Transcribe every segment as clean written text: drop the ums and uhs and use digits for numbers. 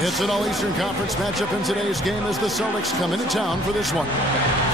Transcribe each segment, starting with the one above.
It's an All-Eastern Conference matchup in today's game as the Celtics come into town for this one.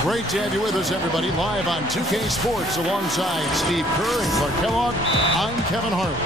Great to have you with us, everybody, live on 2K Sports alongside Steve Kerr and Clark Kellogg. I'm Kevin Harlan.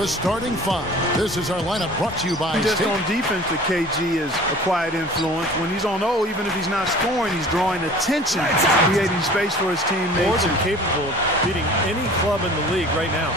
The starting five. This is our lineup brought to you by Just on defense, the KG is a quiet influence. When he's on O, even if he's not scoring, he's drawing attention, creating space for his teammates. More than capable of beating any club in the league right now.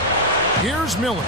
Here's Miller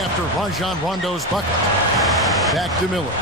after Rajon Rondo's bucket. Back to Miller.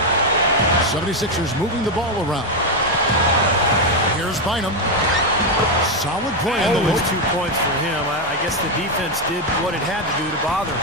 76ers moving the ball around. Here's Bynum. Solid play. Always 2 points for him. I guess the defense did what it had to do to bother him.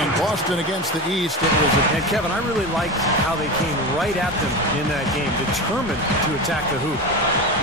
And Boston against the East. It was and Kevin, I really liked how they came right at them in that game, determined to attack the hoop.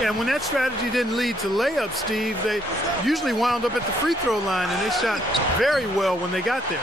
Yeah, when that strategy didn't lead to layups, Steve, they usually wound up at the free throw line, and they shot very well when they got there.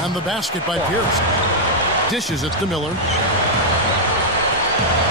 And the basket by Pierce. Dishes it to Miller.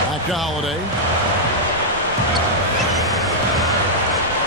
Back to Holiday.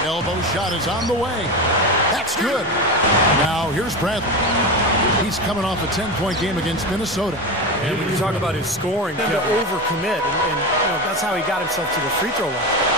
Elbow shot is on the way. That's good. Now here's Bradley. He's coming off a 10-point game against Minnesota. And when you talk about his scoring, to overcommit, and that's how he got himself to the free throw line.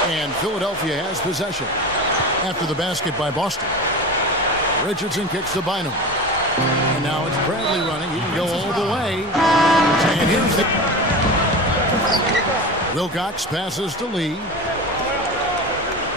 And Philadelphia has possession after the basket by Boston. Richardson kicks to Bynum. And now it's Bradley running. He can go all the way. And here's the... Wilcox passes to Lee.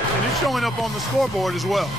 And it's showing up on the scoreboard as well.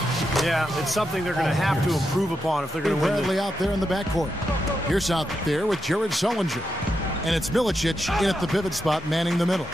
Yeah, it's something they're going to have to improve upon if they're going to win. Bradley out there in the backcourt. Pierce out there with Jared Sullinger. And it's Milicic in at the pivot spot, manning the middle.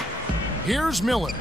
Here's Miller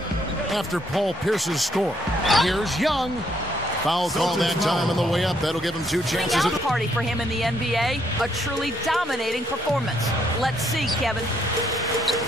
after Paul Pierce's score. Here's Young. Foul call that time on the way up. That'll give him 2 chances. Big party for him in the NBA. A truly dominating performance. Let's see, Kevin.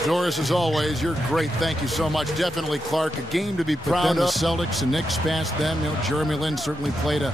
Doris, as always, you're great. Thank you so much. Definitely, Clark, a game to be proud of. The Celtics and Knicks past them. Jeremy Lin certainly played a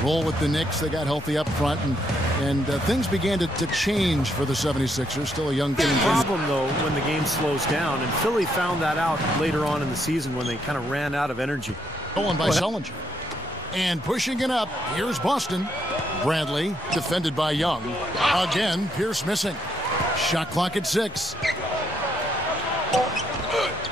role with the Knicks. They got healthy up front, and things began to change for the 76ers. Still a young team. The problem, though, when the game slows down, and Philly found that out later on in the season when they kind of ran out of energy. Stolen by Sullinger. And pushing it up, here's Boston. Bradley, defended by Young. Again, Pierce missing. Shot clock at 6.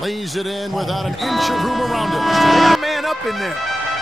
Lays it in without an inch of room around it. Man up in there.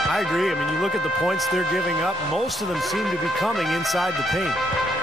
I agree. I mean, you look at the points they're giving up. Most of them seem to be coming inside the paint.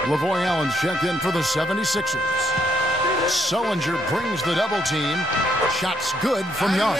Lavoy Allen's checked in for the 76ers. Sullinger brings the double team. Shots good from Young.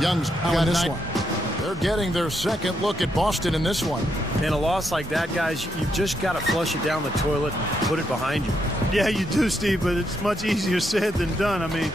Young's got this one. They're getting their second look at Boston in this one. In a loss like that, guys, you've just got to flush it down the toilet and put it behind you. Yeah, you do, Steve, but it's much easier said than done. I mean,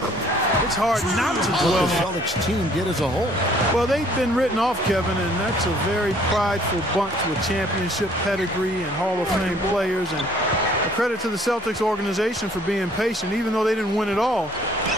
it's hard not to dwell. The Celtics team did as a whole. Well, they've been written off, Kevin, and that's a very prideful bunch with championship pedigree and Hall of Fame players. And a credit to the Celtics organization for being patient. Even though they didn't win it all,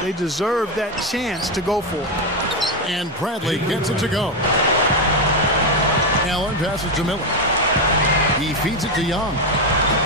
they deserve that chance to go for it. And Bradley gets it to go. Allen passes to Miller. He feeds it to Young.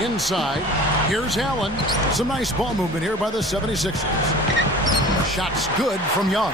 Inside, here's Allen. Some nice ball movement here by the 76ers. Shots good from Young.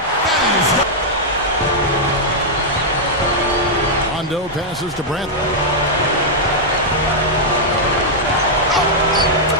Rondo passes to Bradley.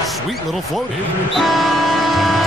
Sweet little floater.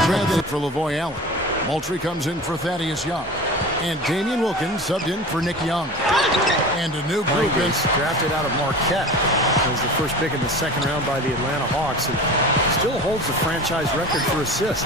Bradley for Lavoy Allen. Moultrie comes in for Thaddeus Young. And Damian Wilkins subbed in for Nick Young. And a new group drafted out of Marquette. It was the first pick in the second round by the Atlanta Hawks and still holds the franchise record for assists.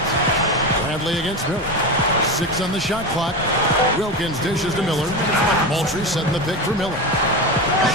Bradley against Miller. 6 on the shot clock. Wilkins dishes to Miller. Moultrie setting the pick for Miller.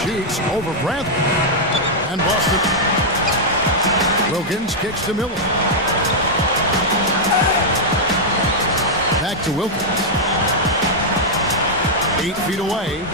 Shoots over Bradley. And Boston. Wilkins kicks to Miller. Back to Wilkins. 8 feet away.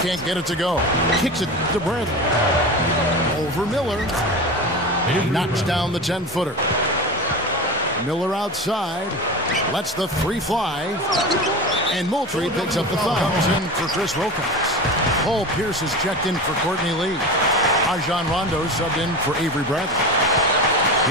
Can't get it to go. Kicks it to Bradley. Over Miller. Knocks down the 10-footer. Miller outside. Lets the 3 fly. And Moultrie picks up the foul. Comes in for Chris Wilcox. Paul Pierce is checked in for Courtney Lee. Rajon Rondo subbed in for Avery Bradley.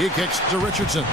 He kicks to Richardson.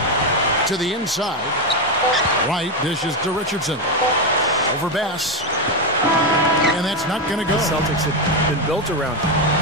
To the inside. Wright dishes to Richardson. Over Bass. And that's not going to go. The Celtics had been built around,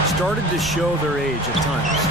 started to show their age at times.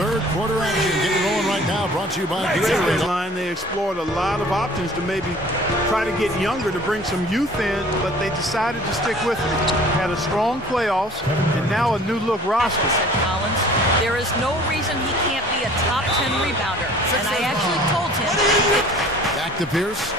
Third quarter action getting rolling right now. Brought to you by Gatorade line. They explored a lot of options to maybe try to get younger, to bring some youth in, but they decided to stick with it. Had a strong playoffs and now a new look roster. Said Collins, there is no reason he can't be a top 10 rebounder. And I actually told him. Back to Pierce.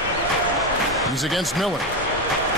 He's against Miller.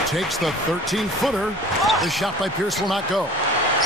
Takes the 13-footer. The shot by Pierce will not go.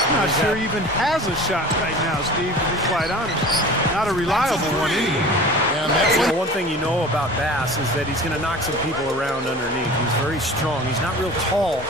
I'm not sure he even has a shot right now, Steve, to be quite honest. Not a reliable one anyway. And that's one thing you know about Bass is that he's going to knock some people around underneath. He's very strong. He's not real tall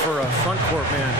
for a front court man,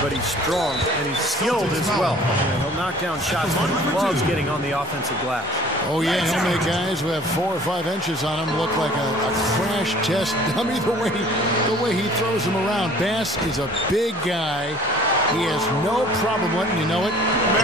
but he's strong and he's skilled as well. He'll knock down shots, but he loves getting on the offensive glass. Oh, yeah, he'll make guys who have 4 or 5 inches on him look like a crash test dummy the way he throws them around. Bass is a big guy. He has no problem letting you know it.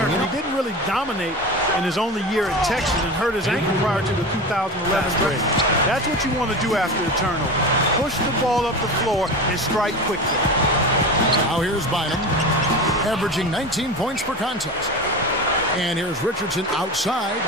He didn't really dominate in his only year at Texas and hurt his ankle prior to the 2011 draft. That's what you want to do after a turnover. Push the ball up the floor and strike quickly. Now here's Bynum, averaging 19 points per contest. And here's Richardson outside.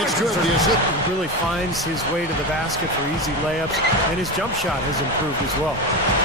It's good. The assist really finds his way to the basket for easy layups, and his jump shot has improved as well.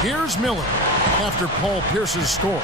Here's Miller after Paul Pierce's score.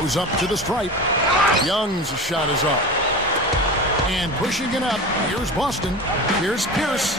Goes up to the stripe. Young's shot is up. And pushing it up, here's Boston. Here's Pierce.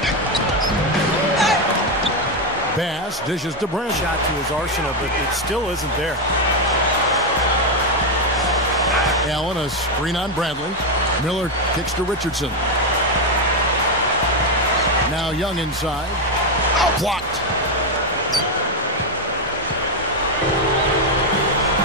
Bass dishes to Brand. Shot to his arsenal, but it still isn't there. Allen, a screen on Bradley. Miller kicks to Richardson. Now Young inside. Blocked.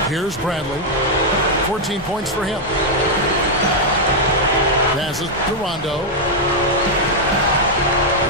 Here's Bradley. 14 points for him. Passes to Rondo.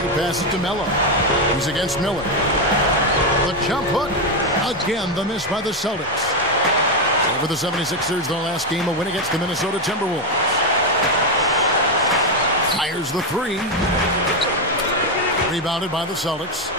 He passes to Melo. He's against Miller. The jump hook. Again, the miss by the Celtics. Over the 76ers, their last game, a win against the Minnesota Timberwolves. Fires the 3. Rebounded by the Celtics.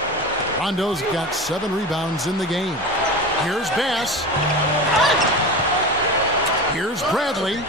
Rondo's got 7 rebounds in the game. Here's Bass. Here's Bradley.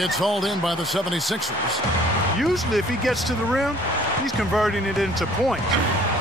It's hauled in by the 76ers. Usually, if he gets to the rim, he's converting it into points.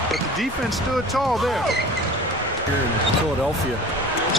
But the defense stood tall there. Here in Philadelphia.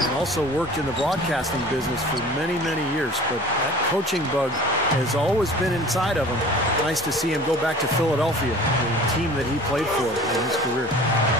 And also worked in the broadcasting business for many, many years. But that coaching bug has always been inside of him. Nice to see him go back to Philadelphia, the team that he played for in his career.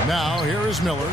Now here is Miller,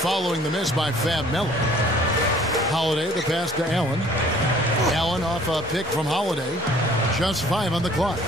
following the miss by Fab Melo. Holiday, the pass to Allen. Allen off a pick from Holiday. Just 5 on the clock.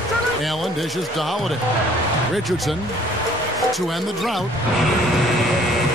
Allen dishes to Holiday. Richardson to end the drought.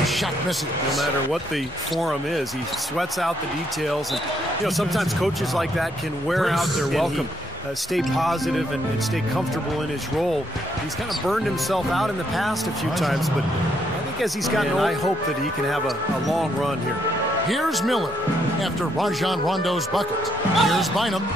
Shot misses. No matter what the forum is, he sweats out the details. And, sometimes coaches like that can wear out their welcome. Stay positive and stay comfortable in his role. He's kind of burned himself out in the past a few times, but I think as he's gotten older, I hope that he can have a long run here. Here's Miller after Rajon Rondo's bucket. Here's Bynum.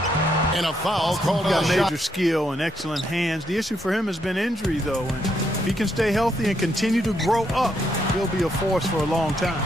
And a foul called on. Major skill and excellent hands. The issue for him has been injury, though. And if he can stay healthy and continue to grow up, he'll be a force for a long time.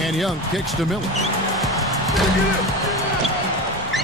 And Young kicks to Miller.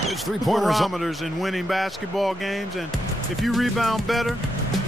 It's 3-pointers. Parameters in winning basketball games, and if you rebound better,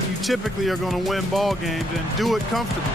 you typically are going to win ball games and do it comfortably.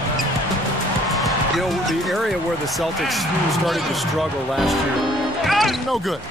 The area where the Celtics started to struggle last year. No good.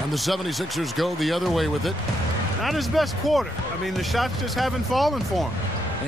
And the 76ers go the other way with it. Not his best quarter. I mean, the shots just haven't fallen for him.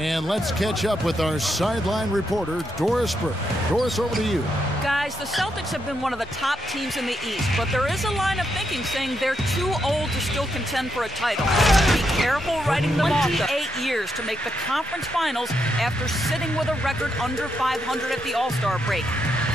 And let's catch up with our sideline reporter, Doris Burke. Doris, over to you. Guys, the Celtics have been one of the top teams in the East, but there is a line of thinking saying they're too old to still contend for a title. Be careful writing them off. 8 years to make the conference finals after sitting with a record under 500 at the All-Star break.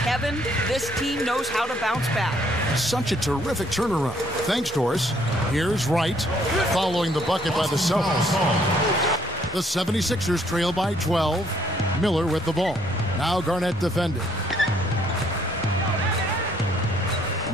Kevin, this team knows how to bounce back. Such a terrific turnaround. Thanks, Doris. Here's Wright, following the bucket by the Celtics. The 76ers trail by 12. Miller with the ball. Now Garnett defending.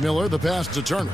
Miller, the pass to Turner.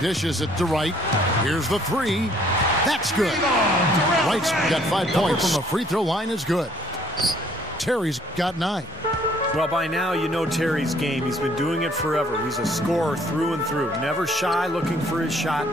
Dishes it to Wright. Here's the 3. That's good. Wright's got 5 points from the free throw line is good. Terry's got 9. Well, by now you know Terry's game. He's been doing it forever. He's a scorer through and through. Never shy looking for his shot.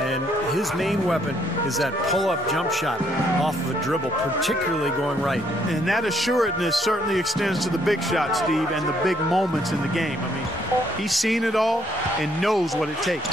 And his main weapon is that pull-up jump shot off of a dribble, particularly going right. And that assuredness certainly extends to the big shot, Steve, and the big moments in the game. I mean, he's seen it all and knows what it takes.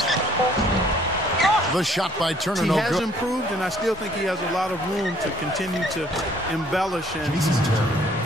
The shot by Turner. He has improved, and I still think he has a lot of room to continue to embellish and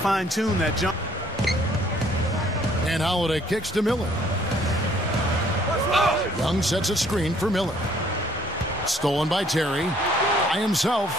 fine-tune that jump. And Holiday kicks to Miller. Young sets a screen for Miller. Stolen by Terry. By himself.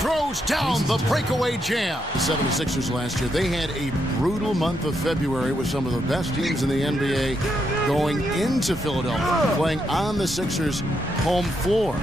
Throws down the breakaway jam. The 76ers last year, they had a brutal month of February with some of the best teams in the NBA going into Philadelphia, playing on the Sixers' home floor.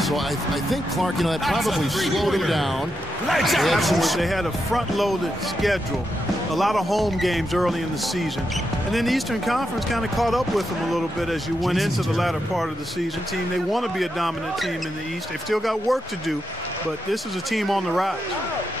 So I think, Clark, that probably slowed him down. They had a front-loaded schedule. A lot of home games early in the season. And then the Eastern Conference kind of caught up with them a little bit as you went into the latter part of the season. They want to be a dominant team in the East. They've still got work to do, but this is a team on the rise.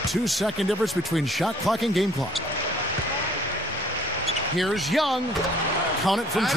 2-second difference between shot clock and game clock. Here's Young. Count it from 12.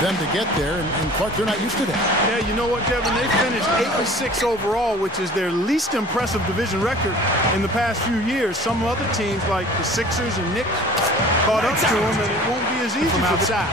Them to get there, and Clark, they're not used to that. Yeah, you know what, Kevin? They finished 8-6 overall, which is their least impressive division record in the past few years. Some other teams, like the Sixers and Knicks, caught up to them, and it won't be as easy from outside.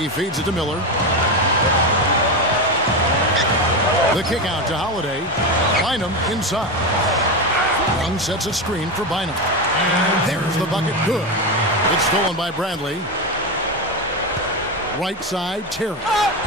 He feeds it to Miller. The kick out to Holiday. Bynum inside. Young sets a screen for Bynum. There's the bucket. Good. It's stolen by Bradley. Right side, Terry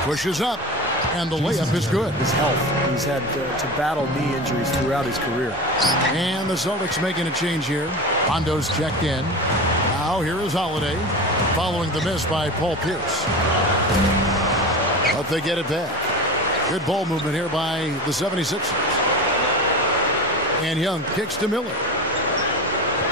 pushes up, and the layup is good. His health. He's had to battle knee injuries throughout his career. And the Celtics making a change here. Rondo's checked in. Now here is Holiday, following the miss by Paul Pierce. But they get it back. Good ball movement here by the 76ers. And Young kicks to Miller.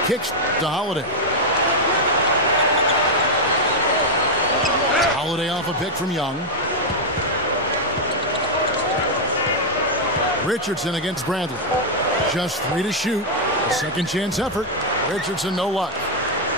Kicks to Holiday. Holiday off a pick from Young. Richardson against Bradley. Just 3 to shoot. A second chance effort. Richardson, no luck.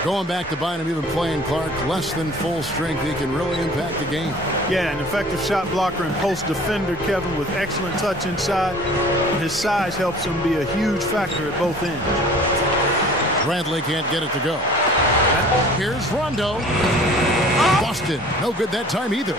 Going back to Bynum, even playing Clark less than full strength, he can really impact the game. Yeah, an effective shot blocker and post defender, Kevin, with excellent touch inside. His size helps him be a huge factor at both ends. Bradley can't get it to go. Here's Rondo. Busted. No good that time either.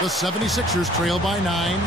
The 76ers trail by 9.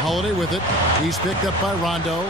Holiday with it. He's picked up by Rondo.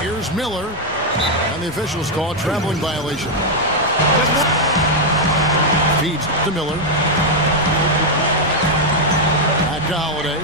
Here's Miller. And the officials call a traveling violation. Feeds to Miller. Back to Holiday.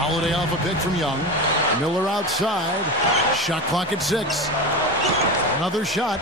Holiday off a pick from Young. Miller outside. Shot clock at 6. Another shot.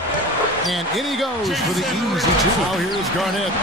And in he goes for the easy 2. Now here's Garnett.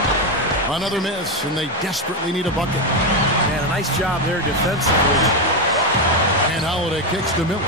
Another miss, and they desperately need a bucket. Man, a nice job there defensively. And Holiday kicks to Miller.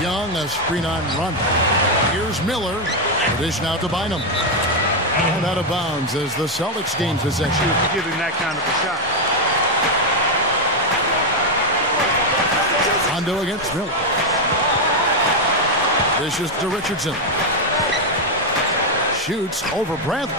Young, a screen on run. Here's Miller. Dish out to Bynum. And out of bounds as the Celtics gain possession. Give him that kind of a shot. Rondo against Miller. Dishes to Richardson. Shoots over Bradley.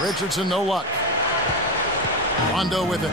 Richardson, no luck. Rondo with it.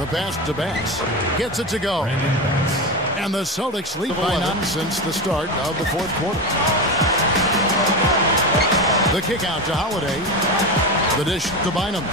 The pass to Bass. Gets it to go. And the Celtics lead by 9 since the start of the fourth quarter. The kick out to Holiday. The dish to Bynum.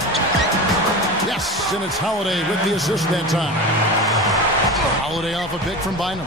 Yes, and it's Holiday with the assist that time. Holiday off a pick from Bynum.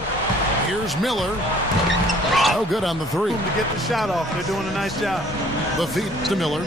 Here's Miller. No good on the 3. To get the shot off. They're doing a nice job. The feed to Miller.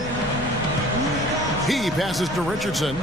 He passes to Richardson.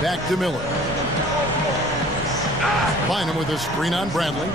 Back to Miller. Bynum with a screen on Bradley.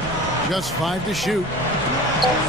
Just 5 to shoot.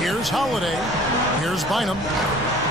Here's Holiday. Here's Bynum.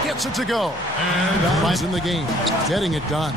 Gets it to go. And Bynum's in the game. Getting it done.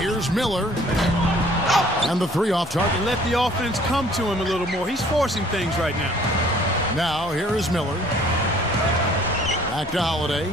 Here's Miller. And the 3 off target. And let the offense come to him a little more. He's forcing things right now. Now here is Miller. Back to Holiday.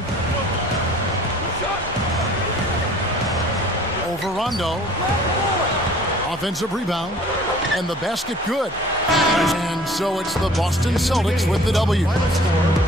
Over Rondo. Offensive rebound. And the basket good. And so it's the Boston Celtics with the W.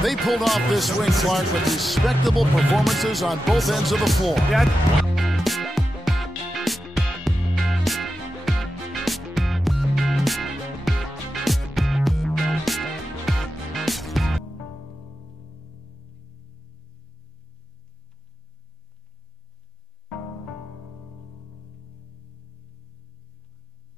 They pulled off this win, Clark, with respectable performances on both ends of the floor. Yeah.